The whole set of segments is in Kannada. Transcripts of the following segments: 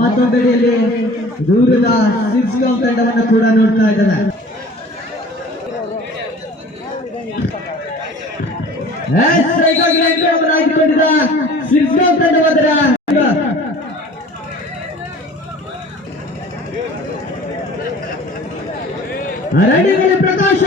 ಮತ್ತೊಂದೆಡೆಯಲ್ಲಿ ದೂರದ ಸಿಕ್ಸ್ಗಾಂವ್ ತಂಡವನ್ನು ಕೂಡ ನೋಡ್ತಾ ಇದ್ದಾರೆ. ಆಯ್ದುಕೊಂಡಿದ್ದ ಸಿಕ್ಸ್ಗಾಂವ್ ತಂಡವಾದರ ಅರಣ್ಯದಲ್ಲಿ ಪ್ರಕಾಶ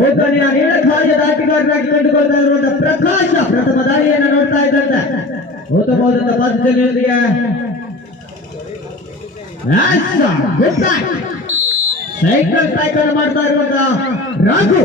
ಓದನೆಯ ನೀಳಖಾಯದ ಆಟಗಾರರಾಗಿ ಕಂಡುಕೊಳ್ತಾ ಇರುವಂತಹ ಪ್ರಕಾಶ ಪ್ರಥಮ ದಾಳಿಯನ್ನು ನೋಡ್ತಾ ಇದ್ದಂತೆ ಉತ್ತಮವಾದಂತಹ ಪದ್ಧತಿಯೊಂದಿಗೆ ಸೈಕಲ್ ಟ್ಯಾಕಲ್ ಮಾಡ್ತಾ ಇರುವಂತಹ ರಾಘು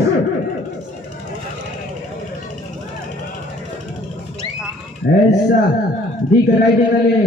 ಇದೀಗ ರೈಡಿಂಗ್ ಅಲ್ಲಿ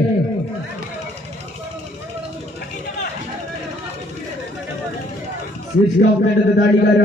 ತಂಡದ ದಾಳಿಗಾರ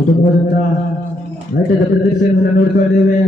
ಉತ್ತಮವಾದಂತಹ ಆಟದ ಪ್ರದರ್ಶನವನ್ನು ನೋಡ್ತಾ ಇದ್ದೇವೆ.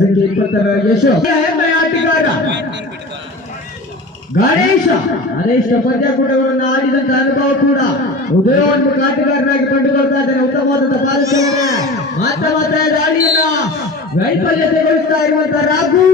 ಸಂಖ್ಯೆ 20ರ ಯಶೋ ಆಟಗಾರ ಗಣೇಶ ಅದೆಷ್ಟ ಪಂದ್ಯಾಕೂಟಗಳನ್ನು ಆಡಿದಂತ ಅನುಭವ ಕೂಡ ಉದಯೋನ್ಮುಖ ಆಟಗಾರನಾಗಿ ಕಂಡುಕೊಳ್ತಾ ಇದ್ದಾನೆ. ಉತ್ತಮವಾದಂತಹ ಪಾದಸೇವನೆ ಮಾತ್ರ ದಾಳಿಯನ್ನ ವೈಫಲ್ಯತೆಗೊಳಿಸ್ತಾ ಇರುವಂತಹ ರಾಘು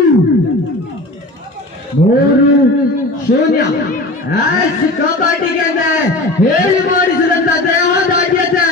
3-0 ಕಬಡ್ಡಿಗೆ ಹೇಳಿ ಮಾಡಿಸಿದಂತ ದೇಹದಾಢ್ಯತೆ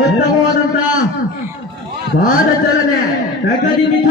ಉತ್ತಮವಾದಂತಹ ಪಾದ ಚಲನೆ ಪ್ರಗತಿ ಮಿಥ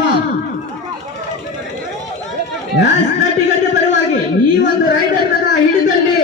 ನಟಿಗಟ್ಟೆ ಪರವಾಗಿ ಈ ಒಂದು ರೈಡರ್ ಹಿಡಿದಲ್ಲಿ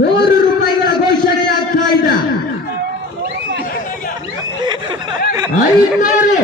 ₹100 ಘೋಷಣೆ ಆಗ್ತಾ ಇದ್ದ 500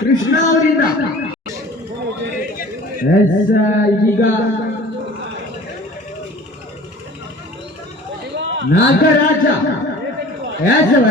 ಕೃಷ್ಣ ಅವರಿಂದ ಈಗ ನಾಗರಾಜ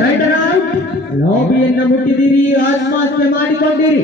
ರೈಡರ್ ಔಟ್. ಲಾಬಿಯನ್ನು ಮುಟ್ಟಿದಿರಿ, ಆತ್ಮಹತ್ಯೆ ಮಾಡಿಕೊಂಡಿರಿ.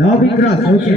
Lobby cross. ಓಕೆ,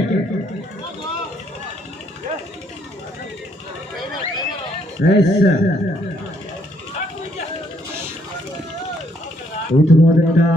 ಉತ್ತಮವಾದಂತಹ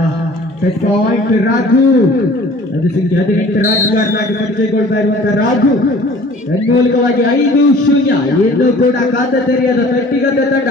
ಟಚ್ ಪಾಯಿಂಟ್ ರಾಘು. ಅದು ಸಂಖ್ಯೆ 18 ರಾಜಕಾರನಾಗಿ ಪರಿಚಯಗೊಳ್ತಾ ಇರುವಂತಹ ರಾಘು ತನ್ಮೂಲಕವಾಗಿ 5-0 ಎಂದು ಕೂಡ ಖಾತೆ ತೆರೆಯದ ತಟ್ಟಿಗದ್ದ ತಂಡ.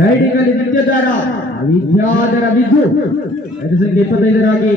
ರೈಡಿಂಗ್ ಅಲ್ಲಿ ವಿದ್ಯಾಧರ ವಿಧು. ಅದು ಸಂಖ್ಯೆ 25ರಾಗಿ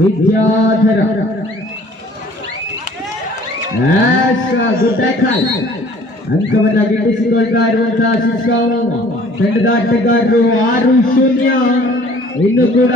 ವಿದ್ಯಾಧರ ಗುಡ್ ಟ್ಯಾಕಲ್. ಅಂಕವನ್ನ ಗಿಟ್ಟಿಸಿಕೊಳ್ತಾ ಇರುವಂತಹ ಶಿಕ್ಷಕರು ತಂಡದ ಆಟಗಾರರು 6-0 ಇನ್ನು ಕೂಡ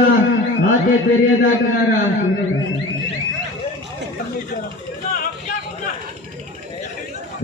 ಖಾತೆ ತೆರೆಯದ ಆಟಗಾರ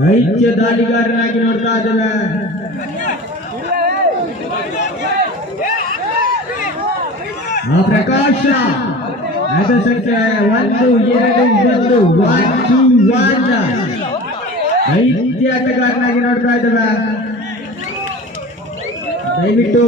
ವೈದ್ಯ ದಾಳಿಗಾರನಾಗಿ ನೋಡ್ತಾ ಇದ್ದೇವೆ. ಪ್ರಕಾಶ ಅದು ಸಂಖ್ಯೆ 1-2-1 ವೈದ್ಯ ಆಟಗಾರನಾಗಿ ನೋಡ್ತಾ ಇದ್ದೇವೆ. ದಯವಿಟ್ಟು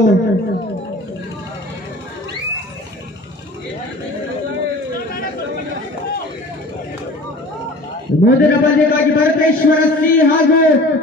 ಮೊದಲ ಪಂದ್ಯಕ್ಕಾಗಿ ಭರತೇಶ್ವರ ಸಿ ಹಾಗೂ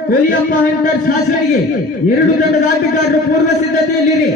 ಹುಲಿಯಪ್ಪ ಹಂಟರ್ಸ್ ಹಾಸನಿಗೆ 2 ತಂಡದ ಆಟಗಾರರು ಪೂರ್ವ ಸಿದ್ಧತೆಯಲ್ಲಿರಿ.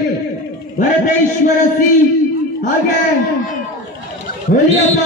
ಭರತೇಶ್ವರ ಸಿ ಹಾಗೆ ಹುಲಿಯಪ್ಪ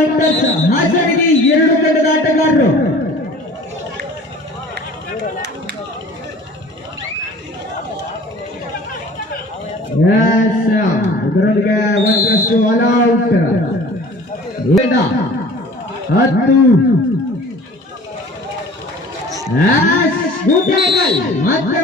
ಹಂಟರ್ಸ್ ಹಾಸನಿಗೆ 2 ತಂಡದ ಆಟಗಾರರು. ಇದರೊಂದಿಗೆ 1+2 ಅಲೌಟ್. 10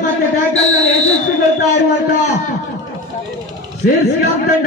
ಮತ್ತೆ ಟ್ಯಾಕಲ್ ನಲ್ಲಿ ಯಶಸ್ವಿಗೊಳ್ತಾ ಇರುವಂತಹ ಸಿರ್ಸ್ಗಾಂವ್ ತಂಡ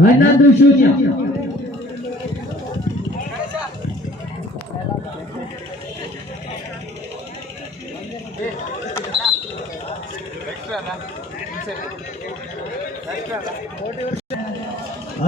11-0.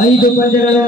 5 ಪಂದ್ಯಗಳು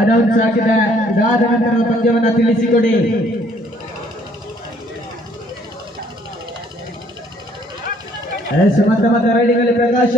ಅನೌನ್ಸ್ ಆಗಿದೆ. ಇದಾದ ನಂತರದ ಪಂದ್ಯವನ್ನ ತಿಳಿಸಿಕೊಡಿ. ಮತ್ತೆ ರೈಡಿಂಗ್ ಪ್ರಕಾಶ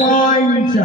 ಪಾಯಿಂಟ್ಸ್.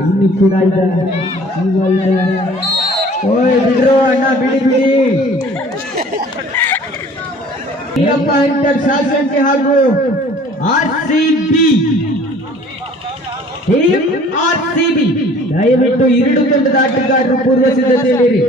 ಇನ್ನು ಕೂಡ ಬಿಡ್ರು ಅಣ್ಣ, ಬಿಡಿ ಬಿಡಿ. ಇಂಟರ್ ಶಾಸಕಿ ಹಾಗೂ RCB ದಯವಿಟ್ಟು 2 ತಂಡದ ಆಟಗಾರರು ಪೂರ್ವ ಸಿದ್ಧತೆಯಲ್ಲಿರಿ.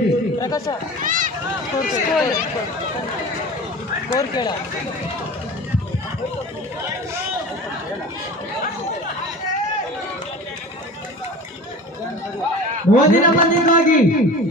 ಮೋದಿನ ಪಂದ್ಯಕ್ಕಾಗಿ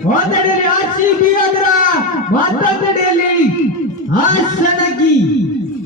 ಮಾತಡಿಯಲ್ಲಿ RCB, ಅದರ ಮತ್ತೊಂದೆಡೆಯಲ್ಲಿ ಹಾಸನಗಿ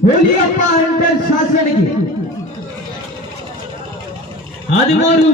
ಹುಲಿಯಪ್ಪ ಹಂಟರ್ ಶಾಸನಗಿ. 13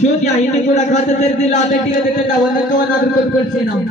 ಶೂನ್ಯ. ಇನ್ನು ಕೂಡ ಖಾತೆ ತೆರೆದಿಲ್ಲ. ತಟ್ಟಿಗೆ ತಂಡ ಒಂದಂಕವನ್ನಾದ್ರೂ ಕೊಟ್ಕೊಳ್ಸಿ. ನಾವು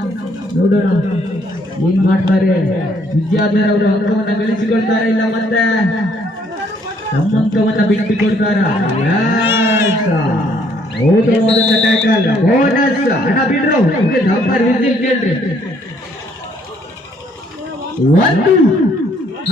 ನೋಡೋಣ ಏನ್ ಮಾಡ್ತಾರೆ. ವಿದ್ಯಾಧರ್ ಅವರು ಅಂಕವನ್ನ ಗಳಿಸಿಕೊಳ್ತಾರೆ, ಇಲ್ಲ ಮತ್ತೆ ನಮ್ಮ ಅಂಕವನ್ನ ಬಿಟ್ಟು ಕೊಡ್ತಾರ. Tackle bonus. ಅಣ್ಣ ಬಿಡ್ರು, ನಂಬರ್ ವಿಸಿಲ್ ಕೇಳ್ರಿ.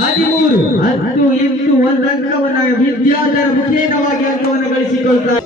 13 10 ಇಂಟು 1 ಅಂಕವನ್ನ ವಿದ್ಯಾಧರ ಮುಖೇನವಾಗಿ ಅಂಕವನ್ನು ಗಳಿಸಿಕೊಳ್ತಾರೆ.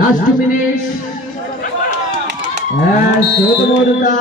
ಲಾಸ್ಟ್ ಮಿನಿಟ್ಸ್ ಶೋಧ ಮಾಡುತ್ತಾ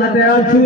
ಮತ್ತೆ ಯಾರು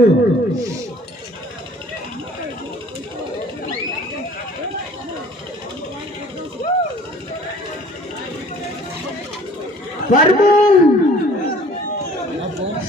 ಪರ್ಮು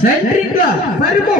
ಸೆಂಟ್ರಿಂಗ್ ಪರ್ಮು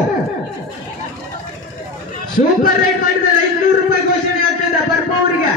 ಸೂಪರ್ ರೈಡ್ ಮಾಡಿದ್ರೆ 500 ರೂಪಾಯಿ ಘೋಷಣೆ ಆಗ್ತದೆ ಪರ್ಮು ಅವರಿಗೆ.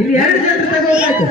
ಇಲ್ಲಿ 2 ಜನ ತಗೋಬೇಕು.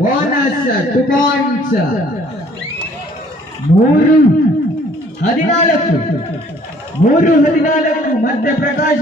Bonus 2 points. 3-14 ಮತ್ತೆ ಪ್ರಕಾಶ.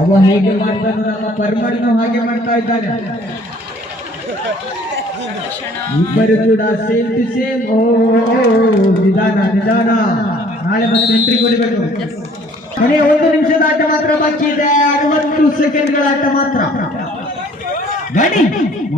ಅವ ಹೇಗೆ ಮಾಡ್ತಾನೆ, ನಮ್ಮ ಪರ್ಮನ್ನು ಹಾಗೆ ಮಾಡ್ತಾ ಇದ್ದಾನೆ. ಇಬ್ಬರು ಕೂಡ ಸೇಮ್ ಟು ಸೇಮ್. ನಿಧಾನ. ನಾಳೆ ಮತ್ತೆ ಎಂಟ್ರಿ ಕೊಡಬೇಕು. ಕೊನೆಯ 1 ನಿಮಿಷದ ಆಟ ಮಾತ್ರ ಬಾಕಿ ಇದೆ. 60 ಸೆಕೆಂಡ್ಗಳ ಆಟ ಮಾತ್ರ. ಗಡಿ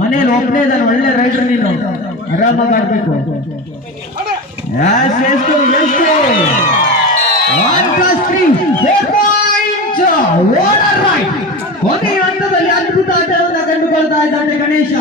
ಮನೇಲಿ ಒಬ್ಬನೇ ಇದ್ದಾನೆ, ಒಳ್ಳೆ ರೈಡರ್. ನೀನು ಆರಾಮಾಗಿ ಆಡ್ಬೇಕು. ಎಷ್ಟು 1+3 ಕೊನೆಯ ಹಂತದಲ್ಲಿ ಅದ್ಭುತ ಆಟವನ್ನು ಕಂಡುಕೊಳ್ತಾ ಇದ್ದಾನೆ ಗಣೇಶ.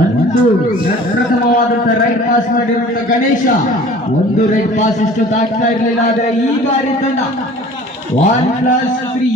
ಒಂದು ಪ್ರಥಮವಾದಂತಹ ರೈಡ್ ಪಾಸ್ ಮಾಡಿರುವಂತಹ ಗಣೇಶ. 1 ರೈಡ್ ಪಾಸ್ ಇಷ್ಟು ದಾಟ್ತಾ ಇರಲಿಲ್ಲ. ಆದರೆ ಈ ಬಾರಿ ತಂಡ 1+3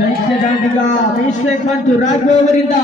ದೈತ್ಯಗಾಂಡಿಗ ಮಿಸ್ಟೇಕ್ ಬಂತು ರಾಘು ಅವರಿಂದ.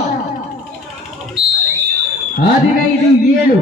15-7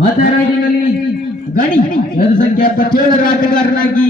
ಮತ ರೈಡಿನಲ್ಲಿ ಗಣಿ ಜನಸಂಖ್ಯೆ 77 ಆಟಗಾರನಾಗಿ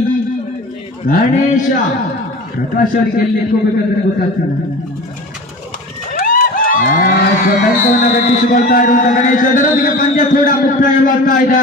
ಗಣೇಶ. ಪ್ರಕಾಶ್ ಅವರಿಗೆ ಎಲ್ಲಿ ನಿಂತ್ಕೋಬೇಕಂದ್ರೆ ಗೊತ್ತಾಗ್ತದೆ. ಗಟ್ಟಿಸಿಕೊಳ್ತಾ ಇರುವಂತಹ ಗಣೇಶ. ಅದರೊಂದಿಗೆ ಪಂದ್ಯ ಕೂಡ ಮುಕ್ತಾಯವಾಗ್ತಾ ಇದೆ.